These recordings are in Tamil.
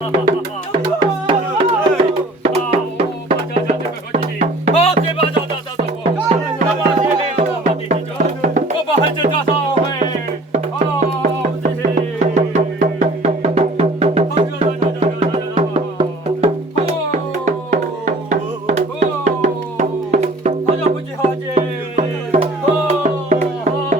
இது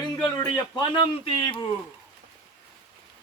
எங்களுடைய பணம் தீவு,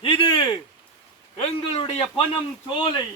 இது எங்களுடைய பணம் சோலை,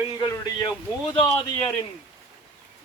எங்களுடைய மூதாதையரின்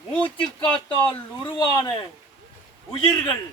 மூச்சு காத்தால் உருவான உயிர்கள்.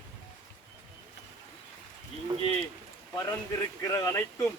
இங்கே பறந்திருக்கிற அனைத்தும்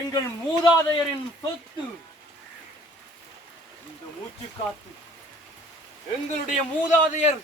எங்கள் மூதாதையரின் சொத்து. இந்த மூச்சு காத்து எங்களுடைய மூதாதையர்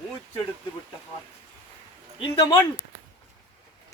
மூச்செடுத்து விட்ட காத்து. இந்த மண்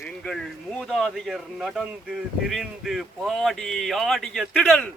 எங்கள் மூதாதையர் நடந்து திரிந்து பாடி ஆடிய திடல்.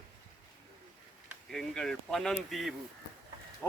எங்கள் பனந்தீவு.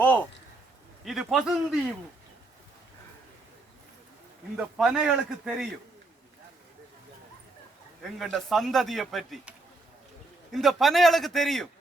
ஓ, இது பசுந்தீவு. இந்த பனைகளுக்கு தெரியும் எங்கண்ட சந்ததியை பற்றி. இந்த பனைகளுக்கு தெரியும்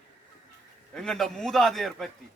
எங்கண்ட மூதாதையர் பற்றி.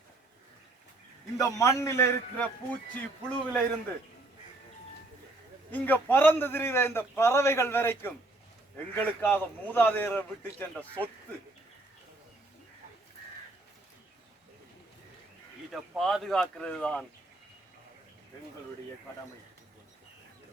இந்த மண்ணில இருக்கிற பூச்சி புழுவில இருந்து இங்க பறந்து திரிகிற இந்த பறவைகள் வரைக்கும் எங்களுக்காக மூதாதையரை விட்டு சென்ற சொத்து. இதை பாதுகாக்கிறது தான் எங்களுடைய கடமை.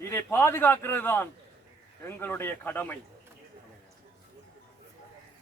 இதை பாதுகாக்கிறது தான் எங்களுடைய கடமை.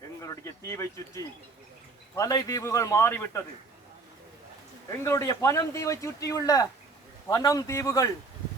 எங்களுடைய தீவை சுற்றி பல தீவுகள் மாறிவிட்டது. எங்களுடைய பனம் தீவை சுற்றியுள்ள பனம் தீவுகள்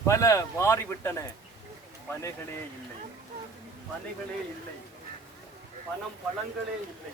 பல மாறிவிட்டன. பனைகளே இல்லை, பனைகளே இல்லை, பனம் பழங்களே இல்லை.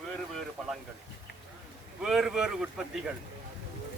வேறு வேறு பழங்கள், வேறு வேறு உற்பத்திகள்,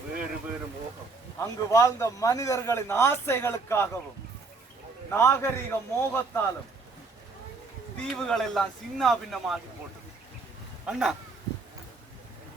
வேறு வேறு மோகம். அங்கு வாழ்ந்த மனிதர்களின் ஆசைகளுக்காகவும் நாகரிக மோகத்தாலும் தீவுகள் எல்லாம் சின்ன பின்னமாகி போட்டது. அண்ணா,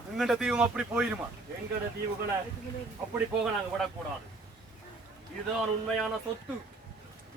எங்கட தீவும் அப்படி போயிருமா? எங்கட தீவுகளை அப்படி போக நாங்க விடக்கூடாது. இதுதான் உண்மையான சொத்து,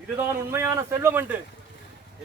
இதுதான் உண்மையான செல்வம் என்று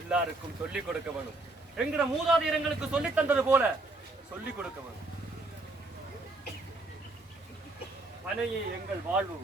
எல்லாருக்கும் சொல்லிக் கொடுக்க வேணும். எங்கட மூதாதையர் எங்களுக்கு சொல்லி தந்தது போல சொல்லிக் கொடுக்க வேணும். பனையே எங்கள் வாழ்வு,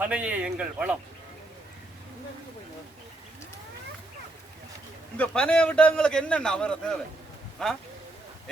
பனையே எங்கள் வளம். இந்த பனையை விட்டா எங்களுக்கு என்னென்ன அவர தேவை?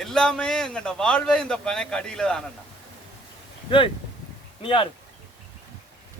எல்லாமே எங்கட வாழ்வே இந்த பனை கடியில தானண்ணா. டேய், நீ யாரு?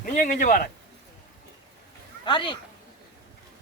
நீ எங்க இங்க வர?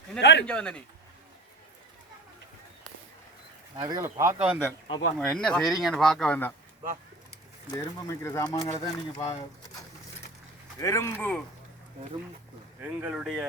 என்ன வந்த நீ? அதுகளை பார்க்க வந்தேன். என்ன செய்றீங்கன்னு பார்க்க வந்தேன். இந்த எறும்பு மிக்கிற சாமான்களை தான் நீங்க எறும்பு எங்களுடைய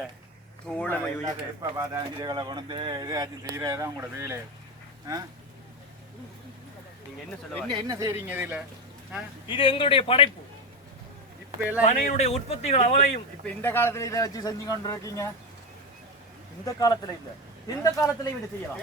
தோழமை. எப்ப பார்த்தாலும் இதுகளை கொண்டு எதாச்சும் செய்யறதுதான் உங்களோட வேலை. நீங்க என்ன சொல்ல? என்ன செய்றீங்க இதுல? இது எங்களுடைய படைப்பு. இப்ப எல்லாம் பனையினுடைய உற்பத்திகள் அவளையும் இப்ப இந்த காலத்துல இதை வச்சு செஞ்சு கொண்டு இருக்கீங்க. இந்த காலத்துல இல்ல, இந்த காலத்துல இது செய்யலாம்.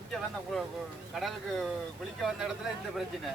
இங்க வந்த கடலுக்கு குளிக்க வந்த இடத்துல இந்த பிரச்சனை.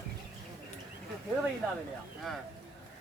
இது தேவையில்லா வேலையா?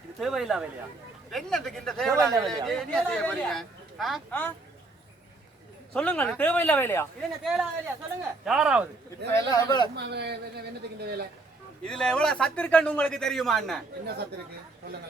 இது தேவையில்லா வேலையா? என்னத்துக்கு இந்த தேவையில்லா வேலையா? என்ன செய்ய போறீங்க? சொல்லுங்க, அது தேவையில்லா வேலையா? யாராவது என்னத்துக்கு இந்த வேலை? இதுல எவ்வளவு சத்து இருக்குன்னு உங்களுக்கு தெரியுமா அண்ணன்? என்ன சத்து இருக்கு சொல்லுங்க.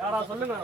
யாரா சொல்லுங்க.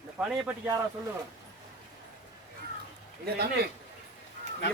இந்த பனையை பற்றி யாரா சொல்லுங்க.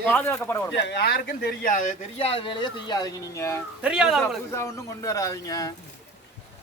பாதுகாக்கப்பட யாருக்கும் தெரியாது. தெரியாத வேலையை செய்யாதீங்க. நீங்க தெரியாத புதுசா ஒன்றும் கொண்டு வராதீங்க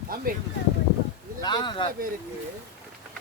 தம்பி. பேருக்கு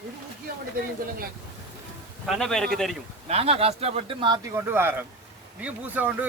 இது முக்கியம் தெரியும் சொல்லுங்களேன். கண்ண பேருக்கு தெரியும். நாங்க கஷ்டப்பட்டு மாத்தி கொண்டு வரோம். நீங்க பூசா கொண்டு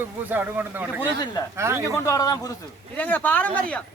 வந்து புதுசு இல்ல, நீங்க கொண்டு வரதான் புதுசு. இது எங்க பாரம்பரியம்.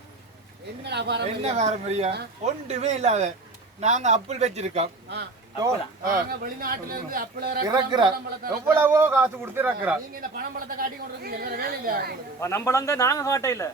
என்ன பாரம்பரியம்? ஒன்றுமே இல்லாத நாங்க அப்பிள் வச்சிருக்கோம். நாங்க வெளிநாட்டுல இருந்து அப்பள இறக்குறா எவ்வளவோ காசு கொடுத்து இறக்குறா நீங்க இந்த பணம் பழத்தை காட்டி கொண்டு இருக்கீங்க வேற வேலை இல்லையா நம்மள நாங்க காட்ட இல்ல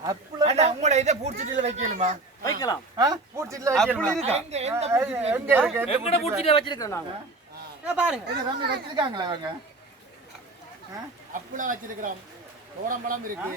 உங்களோட இதை பூச்சிட்டுல வைக்கலுமா வைக்கலாம் பூச்சிட்டுல வைக்கலுமா எங்க இருக்கு எங்கட பூச்சிட்டு வச்சிருக்கோம் நாங்க பாருங்க இது தம்பி வச்சிருக்காங்களா அவங்க அப்பள வச்சிருக்கிறோம் கோடம்பழம் இருக்கு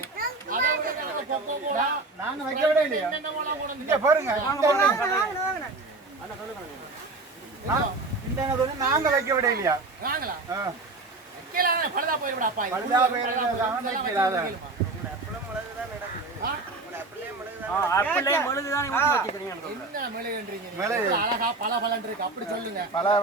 அதை விட நாங்க கொக்கோ கோலா நாங்க வைக்க விட இல்லையா என்னென்ன கோலா கொண்டு இங்க பாருங்க இந்த நாங்க வைக்க விட இல்லையா வாங்களா வைக்கல பழுதா போயிடுடா பழுதா வைக்கலாத அப்பளே மழுதுதான் ஊத்தி வச்சிருக்கீங்க என்ன மெழுகுன்றீங்க அழகா பலபலன் இருக்கு அப்படி சொல்லுங்க பல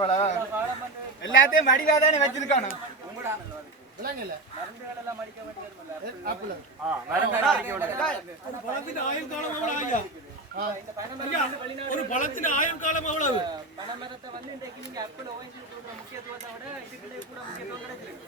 எல்லாத்தையும் மடிவா தானே வச்சிருக்கானு விலங்குல அப்பள ஒரு பழத்தின் ஆயுள் காலம் அவ்வளவு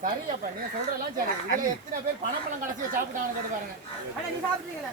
சரியாப்பா நீங்க சொல்றதெல்லாம் சரி இதுல எத்தனை பேர் பணம் கடைசியா சாப்பிட்டாங்க பாருங்க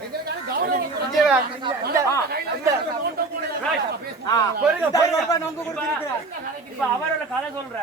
எங்களுக்கான கௌரவம் இப்ப அவரோட கதை சொல்ற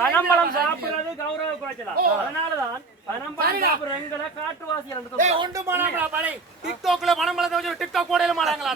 பனம்பழம் சாப்பிடுறது கௌரவ குறைச்சலாம் அதனாலதான் பனம்பழம் சாப்பிடுற எங்களை காட்டுவாசிகள் ஒன்று மாறாங்களா பழை டிக்டாக்ல பணம் பழத்தை வச்சு டிக்டாக் போடையில மாறாங்களா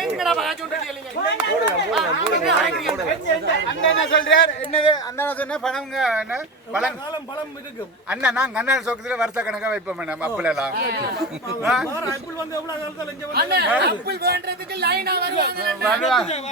எங்கடா பகாச்சு இருக்கீங்க அண்ணன் என்ன சொல்றார் என்னது அண்ணன் சொன்ன பணம் பழம் காலம் பழம் இருக்கும் அண்ணன் நான் கண்ணாடி சோக்கத்துல வருஷ கணக்கா வைப்போம் மேடம் அப்பல எல்லாம் ஆப்பிள் வந்து எவ்வளவு காலத்துல இங்க அண்ணே வந்து ஆப்பிள் வேண்டறதுக்கு லைனா வருவாங்க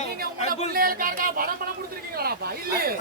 நீங்க உங்க பிள்ளைகளுக்காக பணம் பணம் கொடுத்துருக்கீங்களாப்பா இல்லையே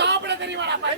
சாப்பிட தெரியுமாடாப்பா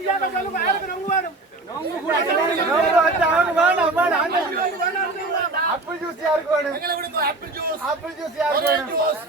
ஆப்பிள் ஜூஸ் யாருக்கு வேணும் எங்களை விடுங்க ஆப்பிள் ஜூஸ் ஆப்பிள் ஜூஸ் யாருக்கு வேணும் ஜூஸ்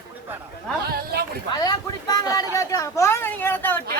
எல்லாம் குடிப்பா அதெல்லாம் குடிப்பாங்களான்னு கேட்கிறேன் போங்க நீங்க இடத்த விட்டு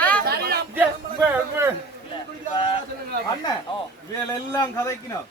அண்ணன் இவையில எல்லாம் கதைக்கணும்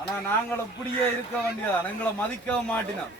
ஆனா நாங்கள் இப்படியே இருக்க வேண்டியதான் எங்களை மதிக்கவும் மாட்டினோம்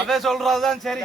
அதை சொல்றதுதான் சரி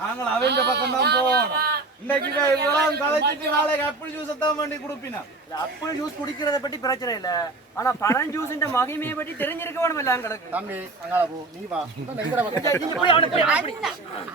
நாங்கள் அவங்க பக்கம் தான் போகணும் இன்னைக்கு இவ்வளவு கதைச்சிட்டு நாளைக்கு ஆப்பிள் ஜூஸ் தான் வேண்டி கொடுப்பினா அப்பள் ஜூஸ் குடிக்கிறத பத்தி பிரச்சனை இல்ல ஆனா பழம் ஜூஸ் மகிமையை பத்தி தெரிஞ்சிருக்க வேணும் இல்ல எங்களுக்கு தம்பி அங்கால போ நீ வா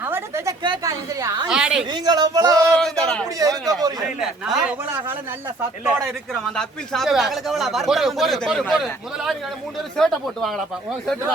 அவட பேச்ச கேட்காதீங்க சரியா நீங்கள் எவ்வளவு இப்படியே இருக்க போறீங்க நான் எவ்வளவு காலம் நல்ல சத்தோட இருக்கிறோம் அந்த அப்பிள் சாப்பிட்டாங்களுக்கு எவ்வளவு வருத்தம் வந்து தெரியுமா முதலாளி மூணு பேரும் ஷர்ட்டை போட்டு வாங்கடாப்பா உங்க ஷர்ட்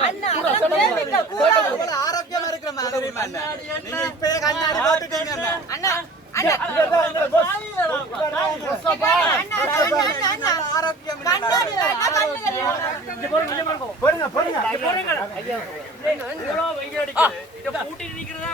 அண்ணா கேட்க கூட எவ்வளவு ஆரோக்கியமா இருக்கிற மாதிரி தெரியுமா நீங்க இப்பயே கண்ணாடி போட்டுட்டீங்க அண்ணா அண்ணா ஆரோக்கியம் கண்ணாடி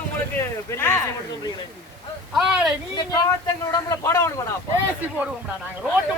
உங்களுக்கு பெரிய விஷயம் மட்டும் சொல்றீங்களே நீங்க காத்தங்க உடம்புல படம் ஒண்ணு வேணாம் ஏசி போடுவோம்டா நாங்க ரோட்டு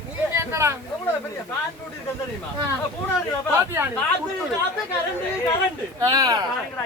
நீங்க என்னடா எவ்வளவு பெரிய ஃபேன் போட்டு இருக்கு தெரியுமா பூனா இருக்குடா பாத்தியா காத்து கரண்ட்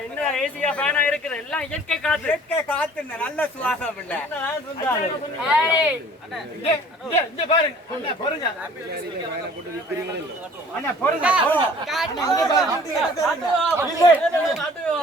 என்ன ஏசியா ஃபேனா இருக்குது எல்லாம் இயற்கை காத்து நல்ல சுவாசம் இல்ல இங்க பாருங்க அண்ணா பாருங்க அண்ணா பாருங்க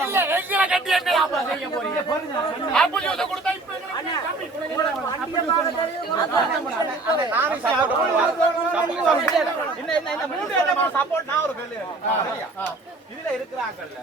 இல்ல எங்கல கட்டி என்னடா செய்ய போறீங்க ஆப்பிள் ஜூஸ் கொடுத்தா இப்ப இந்த மூணு இடமா சப்போர்ட் நான் ஒரு கேள்வி கேட்கிறேன். இதுல இருக்கிறாங்கல்ல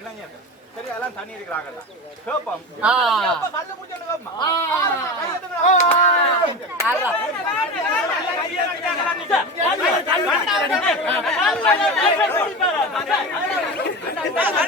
இளைஞர்கள் சரி எல்லாம் தண்ணி இருக்கிறாங்கல்ல கேப்போம் கல்ல முடிஞ்சு கேப்போம்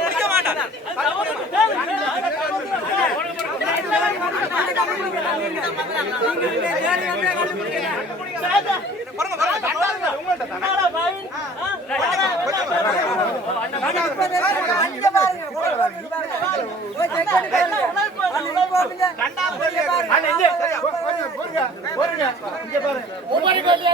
முடிக்க மாட்டான்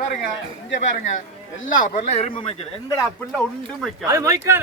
பாருங்க இங்க பாருங்க எல்லா பொருளும் எறும்பு வைக்கல எங்கட அப்படிலாம் ஒன்றும் வைக்க அது மொய்க்காத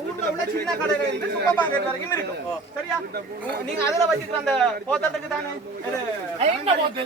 ஊர்ல உள்ள சின்ன கடையில இருந்து சூப்பர் மார்க்கெட் வரைக்கும் இருக்கும். சரியா? நீங்க அதுல வச்சிருக்கிற அந்த போத்தலுக்கு தானே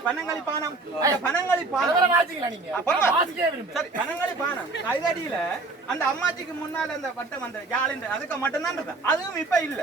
பனங்களி பானம். அந்த பனங்களி பானம் வாசிக்கலாம் நீங்க சரி, பனங்களி பானம் கைதடியில அந்த அம்மாச்சிக்கு முன்னால அந்த வட்டம் அந்த யாழின் அதுக்கு மட்டும்தான் இருக்கு. அதுவும் இப்ப இல்ல.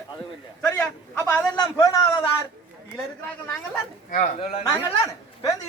சரியா? அப்ப அதெல்லாம் போனாதார் இதுல இருக்கிறாங்க நாங்கெல்லாம்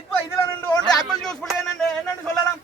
இப்ப இதுல நின்று ஒன்று ஆப்பிள் ஜூஸ் புள்ளி என்னன்னு சொல்லலாம்.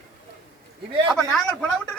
அப்ப நாங்கள் புலவிட்டு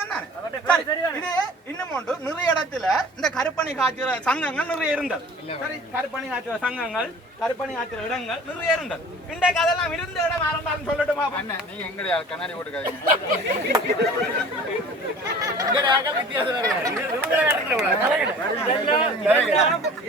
இது இன்னும் ஒன்று நிறைய இடத்துல இந்த கருப்பணி காய்ச்சுற சங்கங்கள் நிறைய இருந்தது. சரி, கருப்பணி காய்ச்சுற சங்கங்கள் கருப்பணி காய்ச்சுற இடங்கள் நிறைய இருந்தது. இன்றைக்கு அதெல்லாம் இருந்த இடம் ஆரம்பித்தாலும் சொல்லட்டுமா? நீங்க எங்கடைய கண்ணாடி போட்டுக்காதீங்க.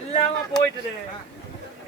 இல்லாம போயிட்டு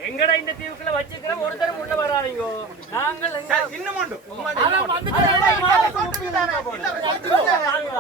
எங்கடா இந்த தீவுக்குள்ள வச்சிருக்கிற ஒருத்தரும் உள்ள வராதீங்க. நாங்கள் இன்னும் உண்டு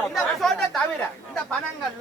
இந்த ரிசோர்ட்டை தவிர இந்த பனங்கல்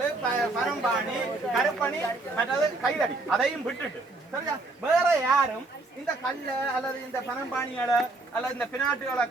பனம்பாணி கருப்பணி மற்றது கைதடி அதையும் விட்டுட்டு சரியா வேற யாரும் இந்த கல்ல அல்லது இந்த பனம்பாணிகளை அல்லது இந்த பினாட்டுகளை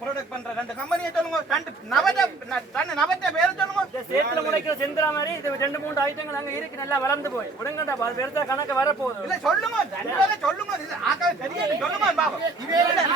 ப்ரொடக்ட் பண்ற ரெண்டு கம்பெனியை சொல்லுங்க. நவற்ற பேரை சொல்லுங்க. சேத்துல முளைக்கிற செந்திரா மாதிரி இது 2-3 ஐட்டங்கள் அங்க இருக்கு. நல்லா வளர்ந்து போய் உடங்கடா பெருசா கணக்கு வரப்போகுது. இல்ல சொல்லுங்க, சொல்லுங்க, ஆக்கள் தெரியாது சொல்லுங்க பாபா.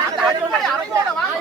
அந்த அடிப்படை அறிவோட வாங்க.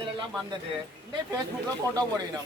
இதெல்லாம் வந்துட்டு இந்த Facebookல போட்டோ போடுவீங்க.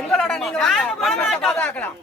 எங்களோட நீங்க பாதுகாக்கலாம்.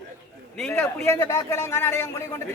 நீங்க இப்படியே இந்த பேக்கெல்லாம் கண்ணாடியும் குடி கொண்டு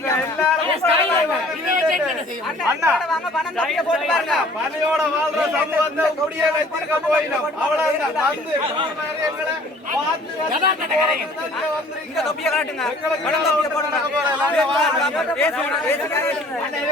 வாங்க பணம் தப்பிய போட்டு பாருங்க. பனையோட வாழ்ற சமூகத்தை குடியே வச்சிருக்க போயிடும். அவ்வளவுதான். வந்து எங்களை பார்த்து இங்க தொப்பிய காட்டுங்க. பணம் தப்பிய போடுங்க.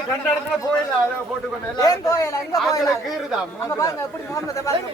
கண்ட இடத்துல போயிடலாம் போட்டுக்கொண்டு ஏன் கோயில இங்க கோயில கீறுதா அங்க பாருங்க எப்படி முகமது பாருங்க.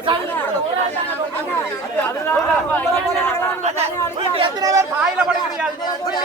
எத்தனை பேர் பாயில படுக்கிறீர்கள்?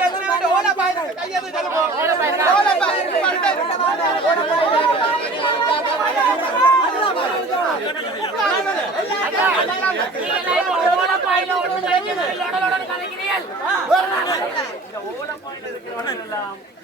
எத்தனை பேர் ஓல பாயில கையது சொல்லுங்க. ஓல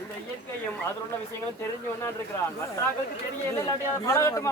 இந்த இயற்கையும் அதில் உள்ள விஷயங்களும் தெரிஞ்சு ஒன்னா இருக்கிறான். மற்றவர்களுக்கு தெரியல பழகட்டுமா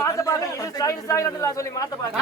மாத்த பாருங்க சொல்லி மாத்த பாருங்க.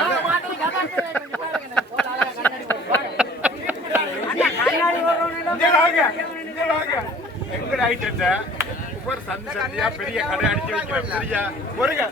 எங்கட ஐட்டத்தை ஒவ்வொரு சந்தியா பெரிய கடை அடிச்சு வைக்கிற பெரிய ஒருங்க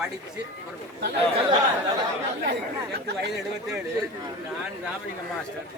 படிச்சு எனக்கு வயது 77. நான் ராமலிங்க மாஸ்டர்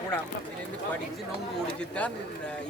கூடாம் இதுலேருந்து படித்து நொங்கு குடிச்சு தான்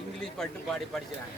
இங்கிலீஷ் பாட்டு பாடி படிக்கிறாங்க.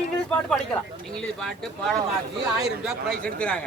இங்கிலீஷ் பாட்டு படிக்கலாம். இங்கிலீஷ் பாட்டு பாடமாக்கி 1000 ரூபாய் ப்ரைஸ் எடுத்துறாங்க.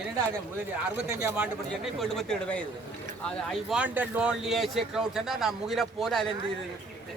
என்னடா அது முதல் 65ஆம் ஆண்டு படிச்சேன்னா இப்போ 77 வயது. அது I wandered lonely as a cloud சொன்னா நான் முகில போல அதில்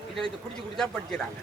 இதை குடிச்சு தான் படிக்கிறாங்க.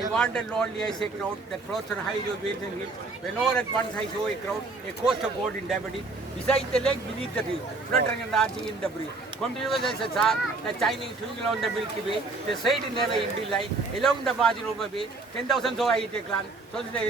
I want a lonely as a crowd that floats on high waves and hills. When all at once I saw a crowd, a coast of gold in Dabadi, beside the lake, beneath the tree, fluttering and dancing in the breeze. Continuous as a star, the shining twinkle on the Milky Way, the shade in never ending light, along the margin of a bay, 10,000 so I take land, so that they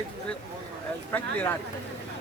frankly run.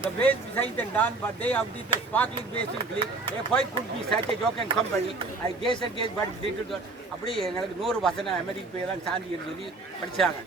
The waves beside and dance, but they outdid the sparkling waves in glee. A boy could be such a joke and company. I gaze and gaze, but they did not. அப்படி எங்களுக்கு 100 வசனம் அமெரிக்க போய் தான் சாந்தி சொல்லி படிச்சாங்க.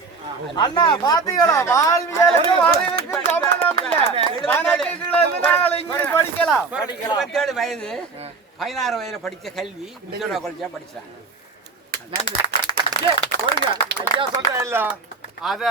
அண்ணா பாத்தீங்களா வாழ்வியலுக்கு அறிவுக்கு சம்பந்தம் இல்ல. கணக்குகள் நாங்கள் இங்கிலீஷ் படிக்கலாம். 27 வயது 16 வயதுல படிச்ச கல்வி மிசோரா காலேஜா படிச்சாங்க. நன்றி. ஒருங்க ஐயா சொல்ற இல்ல அத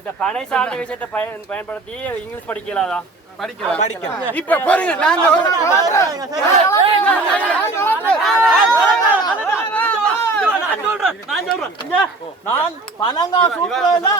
இந்த பனை சார்ந்த விஷயத்தை பயன்படுத்தி இங்கிலீஷ் படிக்கலாதா? படிக்கலாம். இப்ப பாருங்க நாங்க நான் பனங்கா சூப்பர்ல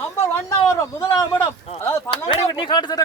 நம்பர் 1 வரோம் முதலாம் இடம். அதாவது பனங்கா நீ காட்டு சொல்ற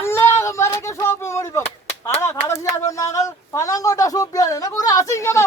எல்லா மரக்க சோப்பு முடிப்போம். ஆனா கடைசியா சொன்னாங்க பனங்கோட்டை சூப்பியா எனக்கு ஒரு அசிங்கமா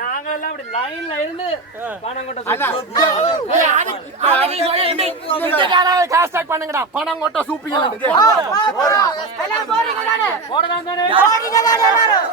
நாங்க எல்லாம் அப்படி லைன்ல இருந்து பணம் கொட்ட அண்ணா, நீ சொல்லி இந்த காராவை ஹேஷ்டாக் பண்ணுங்கடா. பணம் கொட்ட சூப்பிகள். எல்லாம் போறீங்க தானே? போடலாம் தானே? போறீங்க தானே எல்லாரும்?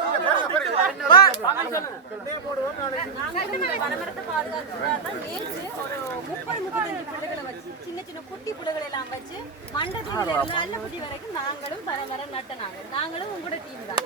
வனமரத்தை பாதுகாக்கிறதா நேற்று ஒரு 30-35 பிள்ளைகளை வச்சு சின்ன சின்ன குட்டி பிள்ளைகளை எல்லாம் வச்சு மண்டபத்தில் நல்ல குட்டி வரைக்கும் நாங்களும் பரமரம் நட்ட நாங்களும் உங்களோட டீம் தான்.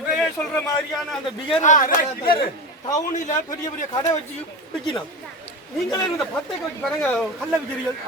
இவையே சொல்ற மாதிரியான அந்த பியர் டவுனில பெரிய பெரிய கடை வச்சு விற்கலாம். நீங்களே இந்த 10 வச்சு பாருங்க கள்ள விக்கிறீர்கள்.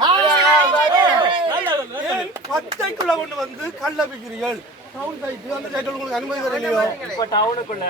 10 கொண்டு வந்து கள்ள விக்கிறீர்கள். டவுன் சைட்டு அந்த சைட்டு உங்களுக்கு அனுமதி வரலையோ? இப்ப டவுனுக்குள்ள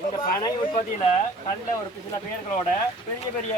இந்த பனை உற்பத்தியில கண்ட ஒரு சில பேர்களோட பெரிய பெரிய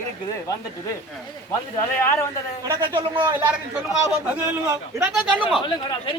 இருக்குது வந்துட்டு அதை யாரு வந்தது இடத்தை சொல்லுங்க, எல்லாருக்கும் சொல்லுங்க, இடத்தை சொல்லுங்க.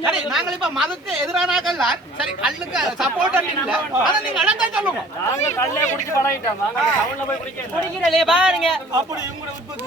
சரி, நாங்கள் இப்ப மதத்துக்கு எதிரானாக்கள் சரி கல்லுக்கு சப்போர்ட் இல்ல, ஆனா நீங்க இடத்தை சொல்லுங்க. நாங்க கல்லே குடிச்சு பழகிட்டோம், நாங்க டவுன்ல போய் குடிக்கிறே பாருங்க. அப்படி உங்களோட உற்பத்தி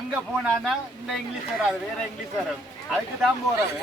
அங்க போனானா இந்த இங்கிலீஷ் வராது, வேற இங்கிலீஷ் வராது. அதுக்கு தான் போறது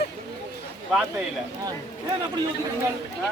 வார்த்தையில. ஏன் அப்படி யோசிக்கிறீங்க?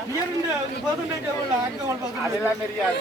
பியர்ன்ற பெர்சன்டேஜ் எவ்வளவு, ஆல்கஹால் பெர்சன்டேஜ் அதெல்லாம் தெரியாது.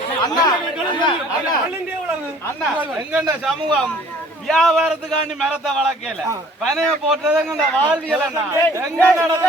அண்ணா எங்கண்ட சமூகம் வியாபாரத்துக்காண்டி மரத்தை வளர்க்கல, பனைய போட்டதுங்க இந்த வாழ்வியல் எங்க நடத்த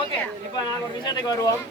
ஓகே. இப்ப நாங்க ஒரு விஷயத்துக்கு வருவோம்.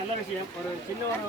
நல்ல விஷயம், ஒரு சின்ன ஒரு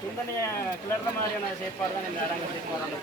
சிந்தனைய கிளர்ற மாதிரியான செயற்பாடு தான் இந்த அரங்க செயற்பாடு.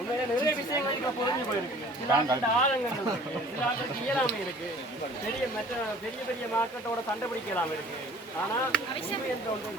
உண்மையில நிறைய விஷயங்கள் இப்ப புரிஞ்சு போயிருக்கு. சில ஆளுங்கள் இருக்கு, சில ஆளுக்கு இயலாமை இருக்கு, பெரிய பெரிய மார்க்கெட்டோட சண்டை பிடிக்கலாம் இருக்கு. ஆனா உண்மை என்ற ஒன்று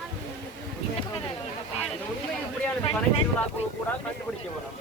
உண்மை எப்படியான பனை கூட கண்டுபிடிக்க வேணும்.